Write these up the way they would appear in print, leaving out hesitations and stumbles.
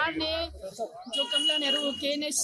सरकार ने जो कमला नेहरू KNH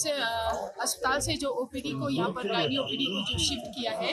अस्पताल से जो ओपीडी को यहाँ पर गायनी ओपीडी को जो शिफ्ट किया है,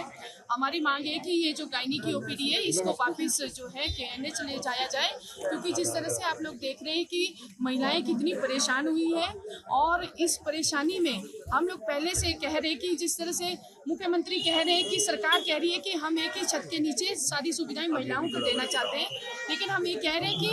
हमारी मांग है कि ये जो गायनी की ओपीडी है इसको वापस जो है KNH ले जाया जाए, क्योंकि जिस तरह से आप लोग देख रहे हैं कि महिलाएं कितनी परेशान हुई है और इस परेशानी में हम लोग पहले से कह रहे हैं कि जिस तरह से मुख्यमंत्री कह रहे हैं कि सरकार कह रही है कि हम एक ही छत के नीचे सारी सुविधाएं महिलाओं को देना चाहते हैं, लेकिन हम ये कह रहे हैं कि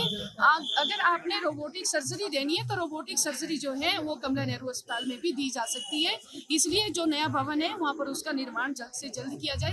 अगर आपने रोबोटिक सर्जरी देनी है तो रोबोटिक सर्जरी जो है वो कमला नेहरू अस्पताल में भी दी जा सकती है। इसलिए जो नया भवन है वहाँ पर उसका निर्माण जल्द से जल्द किया जाए,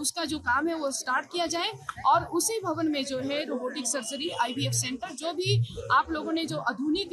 उसका जो काम है वो स्टार्ट किया जाए और उसी भवन में जो है रोबोटिक सर्जरी IVF सेंटर जो भी आप लोगों ने जो आधुनिक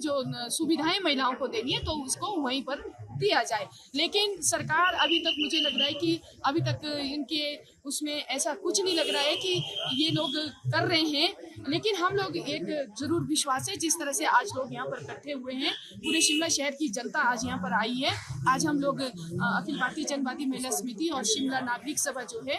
जो सुविधाएं महिलाओं को देनी है तो उसको वहीं पर दिया जाए। लेकिन सरकार अभी तक मुझे लग रहा है कि अभी तक इनके उसमें ऐसा कुछ नहीं लग रहा है कि ये लोग कर रहे हैं, लेकिन हम लोग एक जरूर विश्वास है जिस तरह से आज लोग यहाँ पर इकट्ठे हुए हैं, पूरे शिमला शहर की जनता आज यहाँ पर आई है। आज हम लोग अखिल भारतीय जनवादी महिला समिति और शिमला नागरिक सभा जो है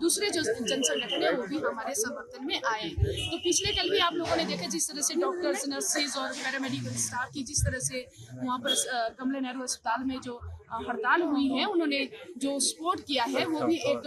दूसरे जो जन संगठन है वो भी हमारे समर्थन में आए। तो पिछले कल भी आप लोगों ने देखा जिस तरह से डॉक्टर्स, नर्सेज और पैरामेडिकल स्टाफ की जिस तरह से वहाँ पर कमला नेहरू अस्पताल में जो हड़ताल हुई है, उन्होंने जो सपोर्ट किया है वो भी एक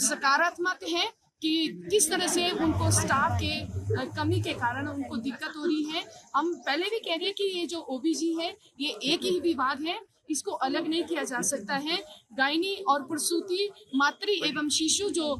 सकारात्मक है कि किस तरह से उनको स्टाफ के कमी के कारण उनको दिक्कत हो रही है। हम पहले भी कह रहे हैं कि ये जो OBG है ये एक ही विभाग है, इसको अलग नहीं किया जा सकता है। गायनी और प्रसूति, मातृ एवं शिशु जो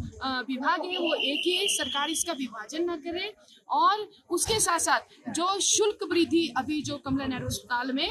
विभाग है वो एक ही है, सरकार इसका विभाजन न करे। और उसके साथ साथ जो शुल्क वृद्धि अभी जो कमला नेहरू अस्पताल में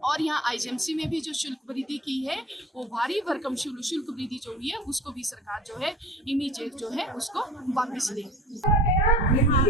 और यहाँ IGMC में भी जो शुल्क वृद्धि की है वो भारी भरकम शुल्क वृद्धि जो हुई है उसको भी सरकार जो है इमीडिएट जो है उसको वापस ले। यहाँ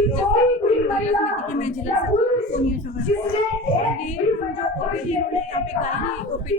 मैं जिला सोनिया OPD इन्होंने यहाँ पे गायनी OPD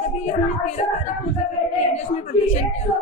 अभी हमने 13 तारीख को KNH में प्रदर्शन किया,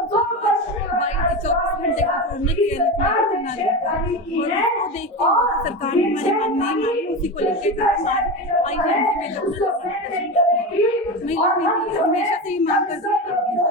24 घंटे का जो हमने KNH में धरना दिया और उसको देखते हुए सरकार ने हमारी मांग नहीं मानी, उसी को लेकर IGMC में मैं हमेशा से ही मांग करती हूँ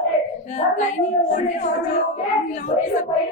गायनी वार्ड है और जो महिलाओं के सब एक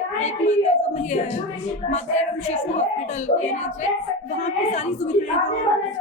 माता एवं शिशु हॉस्पिटल KNH है, वहाँ की सारी सुविधाएं जो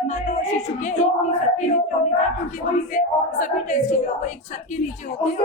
माता और शिशु के एक ही छत के नीचे होनी चाहिए, क्योंकि वहीं पे सभी टेस्ट जो है वो एक छत के नीचे होते हैं।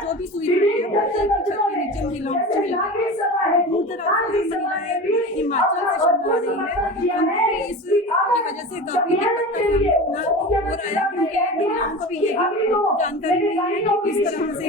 जो भी सुविधाएं है वो एक ही छत के नीचे महिलाओं को मिलती है। दूर दराज से महिलाएं हिमाचल से शिमला आ रही है, उनको इसकी वजह से काफी दिक्कत का सामना हो रहा है, क्योंकि महिलाओं को भी यही जानकारी नहीं है कि किस तरह से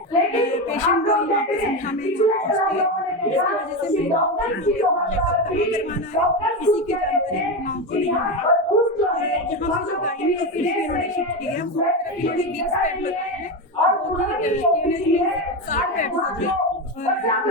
पेशेंट जो यहाँ पे संख्या में पहुँचते हैं, जिसकी वजह से महिलाओं को चेकअप करवाना है, किसी की जानकारी महिलाओं को नहीं है। यहाँ पे जो गायनी OPD इन्होंने शिफ्ट की है वो इन्होंने 20 बेड लगाए हैं और KNH में 60 बेड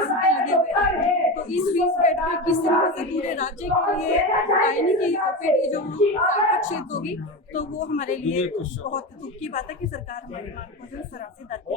लगे हुए हैं। तो इस 20 बेड पे किस तरह से पूरे राज्य के लिए गायनी की OPD जो सार्थक होगी, तो वो हमारे लिए बहुत दुख की बात है कि सरकार हमारी मांग को जो सराह से दाती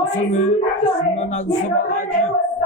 असल में शिमला नागरिक सभा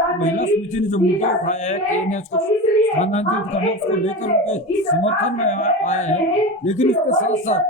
आज महिला समिति ने जो मुद्दा उठाया है KNH को स्थानांतरित करने उसको लेकर उनके समर्थन में आए हैं, लेकिन इसके साथ साथ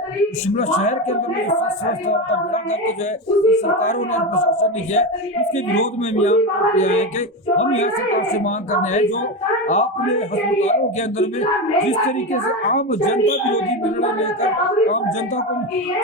शिमला शहर के अंदर में जो स्वास्थ्य व्यवस्था का बेड़ा गर्क जो है सरकारों ने प्रशासन ने किया है, उसके विरोध में भी हम किया है कि हम यहाँ सरकार से मांग करने हैं जो आपने अस्पतालों के अंदर में जिस तरीके से आम जनता विरोधी निर्णय लेकर आम जनता को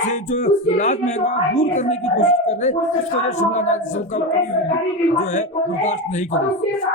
से जो इलाज महंगा दूर करने की कोशिश कर रहे, उसको जो शिमला नागरिक सभा जो है बर्दाश्त नहीं करे।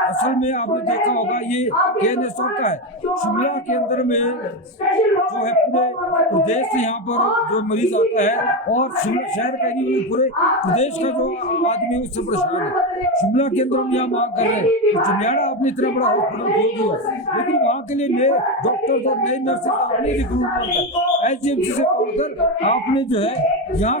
असल में आपने देखा होगा ये KNH का है, शिमला के अंदर में जो है पूरे प्रदेश से यहाँ पर जो मरीज आता है और शिमला शहर का नहीं पूरे प्रदेश का जो आदमी उससे परेशान है। शिमला के अंदर हम यहाँ मांग कर रहे हैं तो चिन्याड़ा आपने इतना बड़ा हॉस्पिटल खोल दिया, लेकिन वहाँ के लिए नए डॉक्टर और नए नर्सेज आपने रिक्रूटमेंट IGMC से तोड़कर आपने जो है यहाँ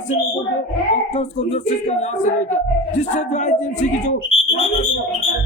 से लोगों को डॉक्टर्स को, नर्सेज को यहाँ से लेकर, जिससे जो आईजीएमसी की जो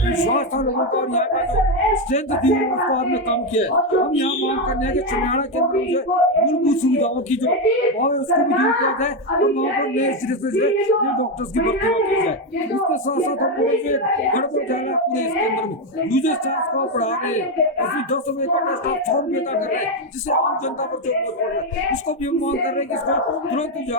विश्वास था लोगों का और यहाँ का जो स्ट्रेंथ थी उसको आपने कम किया है। हम यहाँ मांग करने हैं कि चिमियाड़ा के अंदर जो मूलभूत सुविधाओं की जो अभाव है उसको भी दूर किया जाए और वहाँ पर नए सिरे से जो नए डॉक्टर्स की भर्ती की जाए। इसके साथ साथ हम लोग जो गड़बड़ जा रहा है पूरे इसके अंदर में यूजर चार्ज को बढ़ा रहे हैं और फिर 10 रुपए का टेस्ट आप 100 रुपए का कर रहे हैं, जिससे आम जनता पर जो बोझ पड़ रहा है उसको भी हम मांग कर रहे हैं कि इसको तुरंत जो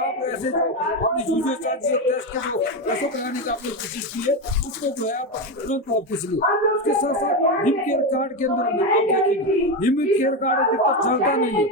आप ऐसे जो अपनी यूजर चार्ज टेस्ट के जो पैसों कराने की आपने कोशिश की है उसको जो है आप तुरंत वापस लो। उसके साथ साथ हिम केयर कार्ड के अंदर आप देखेंगे हिम केयर कार्ड अधिक तो चलता नहीं है,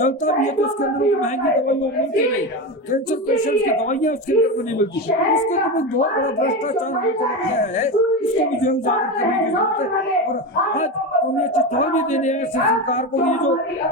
चलता भी है तो उसके अंदर महंगी दवाइयाँ मिलती नहीं, कैंसर पेशेंट्स की दवाइयाँ उसके अंदर नहीं मिलती, उसके अंदर में बहुत बड़ा भ्रष्टाचार हमें लगता है, उसको भी जो उजागर करने की जरूरत है। और आज हम ये चेतावनी भी देने हैं सरकार को, ये जो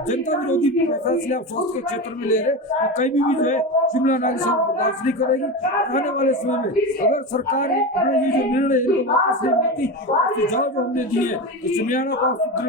जनता विरोधी फैसले आप स्वास्थ्य के क्षेत्र में ले रहे हैं कहीं भी जो है शिमला नागरिक सभा बर्दाश्त नहीं करेगी। आने वाले समय में अगर सरकार अपने ये जो निर्णय इनको वापस नहीं लेती और सुझाव जो हमने दिए कि चिमियाड़ा का हॉस्पिटल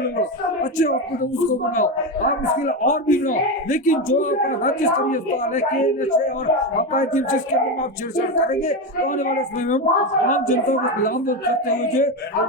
अच्छे हॉस्पिटल उसको बनाओ, आप उसके लिए और भी बनाओ, लेकिन जो आपका राज्य स्तरीय अस्पताल है KNH है और आपका आईजीएमसी के अंदर में आप छेड़छाड़ करेंगे तो आने वाले समय में हम आम जनता को आंदोलन करते हुए जो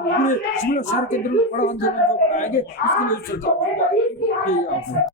पूरे शिमला शहर के अंदर में बड़ा आंदोलन जो बनाएंगे इसके लिए सरकार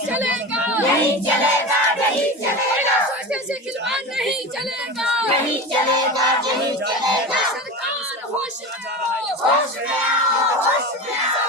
चलेगा नहीं चलेगा नहीं चलेगा, स्वास्थ्य से खिलवाड़ नहीं चलेगा नहीं चलेगा नहीं चलेगा। सरकार होश में आओ, होश में आओ, होश में आओ,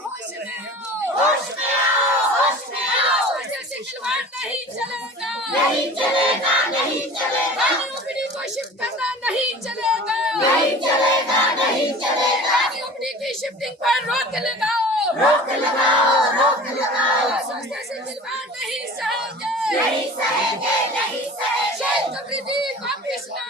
होश में आओ, होश में आओ, होश में आओ। स्वास्थ्य से खिलवाड़ नहीं चलेगा नहीं चलेगा नहीं चलेगा। ओपीडी को शिफ्ट करना नहीं चलेगा नहीं चलेगा नहीं चलेगा। ओपीडी की शिफ्टिंग पर रोक लगाओ, रोक लगाओ, रोक लगाओ। स्वास्थ्य से खिलवाड़ नहीं सहेंगे नहीं सहेंगे नहीं सहेंगे। शाहिद अफरीदी वापस लो,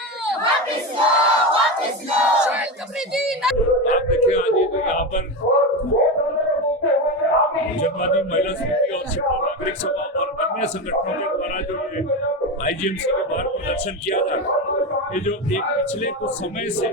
वापस लो, वापस लो। शाहिद अफरीदी आप देखिए आज ये यहाँ पर जनवादी महिला समिति और शिमला नागरिक सभा और अन्य संगठनों के द्वारा जो आईजीएमसी के बाहर प्रदर्शन किया जा रहा है, ये जो एक पिछले कुछ समय से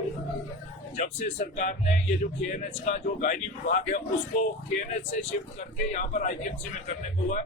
जब से सरकार ने ये जो KNH का जो गायनी विभाग है उसको KNH से शिफ्ट करके यहाँ पर आईजीएमसी में करने को हुआ है,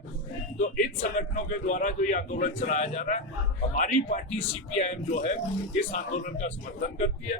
तो इन संगठनों के द्वारा जो ये आंदोलन चलाया जा रहा है, हमारी पार्टी CPIM जो है इस आंदोलन का समर्थन करती है।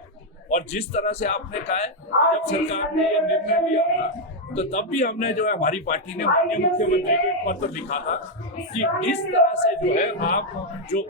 और जिस तरह से आपने कहा है जब सरकार ने ये निर्णय लिया था तो तब भी हमने जो है हमारी पार्टी ने माननीय मुख्यमंत्री को एक पत्र लिखा था कि इस तरह से जो है आप जो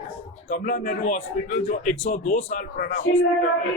कमला नेहरू हॉस्पिटल जो 102 साल पुराना हॉस्पिटल है,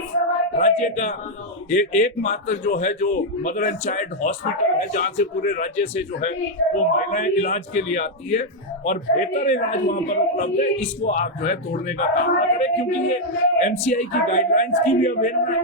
राज्य का एकमात्र जो है जो मदर एंड चाइल्ड हॉस्पिटल है जहाँ से पूरे राज्य से जो है वो महिलाएं इलाज के लिए आती है और बेहतर इलाज वहाँ पर उपलब्ध है, इसको आप जो है तोड़ने का काम ना करें क्योंकि ये MCI की गाइडलाइंस की भी अवहेलना है।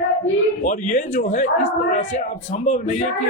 और ये जो है इस तरह से आप संभव नहीं है कि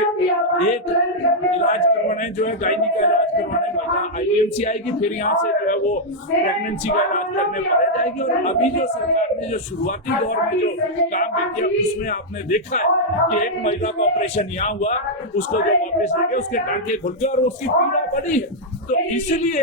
एक इलाज करवाने जो है गायनी का इलाज करवाने महिला IGMC आएगी फिर यहाँ से जो है वो प्रेगनेंसी का इलाज करने पर रह जाएगी। और अभी जो सरकार ने जो शुरुआती दौर में जो काम भी किया उसमें आपने देखा है कि एक महिला का ऑपरेशन यहाँ हुआ, उसको जो वापस लेके उसके टांके खुल गए और उसकी पीड़ा बढ़ी है। तो इसलिए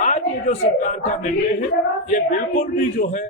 आज ये जो सरकार का निर्णय है ये बिल्कुल भी जो है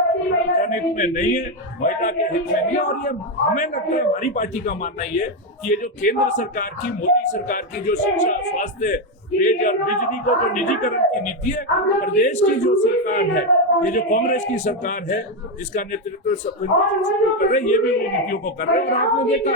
जनहित में नहीं है, महिला के हित में नहीं है। और ये हमें लगता है हमारी पार्टी का मानना ये कि ये जो केंद्र सरकार की मोदी सरकार की जो शिक्षा, स्वास्थ्य, पेय और बिजली को जो निजीकरण की नीति है, प्रदेश की जो सरकार है, ये जो कांग्रेस की सरकार है जिसका नेतृत्व कर रहे हैं, ये भी उन नीतियों को कर रहे हैं। और आपने देखा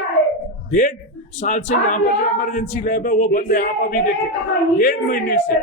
1.5 साल से यहाँ पर जो इमरजेंसी लैब है वो बंद है। आप अभी देखिए 1.5 महीने से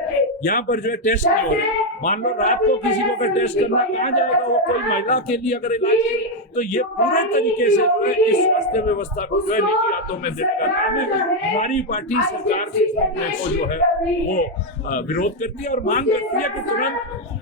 यहाँ पर जो है टेस्ट नहीं हो रहे। मान लो रात को किसी को अगर टेस्ट करना कहाँ जाएगा, वो कोई महिला के लिए अगर इलाज करे तो ये पूरे तरीके से जो है इस स्वास्थ्य व्यवस्था को जो है निजी हाथों में देने का काम है। हमारी पार्टी सरकार के इस निर्णय को जो है वो विरोध करती है और मांग करती है कि तुरंत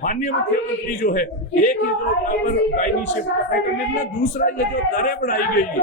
माननीय मुख्यमंत्री जो है एक ये जो यहाँ पर गायनी शिफ्ट करने का निर्णय, दूसरा ये जो दरें बढ़ाई गई है,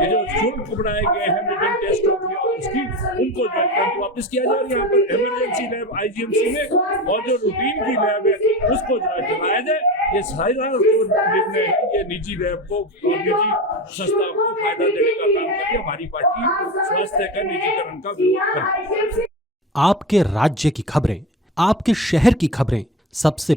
ये जो शुल्क बढ़ाए गए हैं विभिन्न टेस्टों की और उसकी, उनको जो है वापस किया जाए। यहाँ पर इमरजेंसी लैब IGMC में और जो रूटीन की लैब है उसको जो है चलाया जाए। ये सारा जो निर्णय है ये निजी लैब को और निजी संस्थाओं को फायदा देने का काम करती है। हमारी पार्टी स्वास्थ्य का निजीकरण का विरोध करती है। आपके राज्य की खबरें, आपके शहर की खबरें सबसे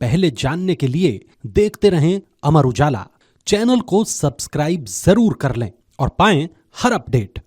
पहले जानने के लिए देखते रहें अमर उजाला। चैनल को सब्सक्राइब जरूर कर लें और पाएं हर अपडेट।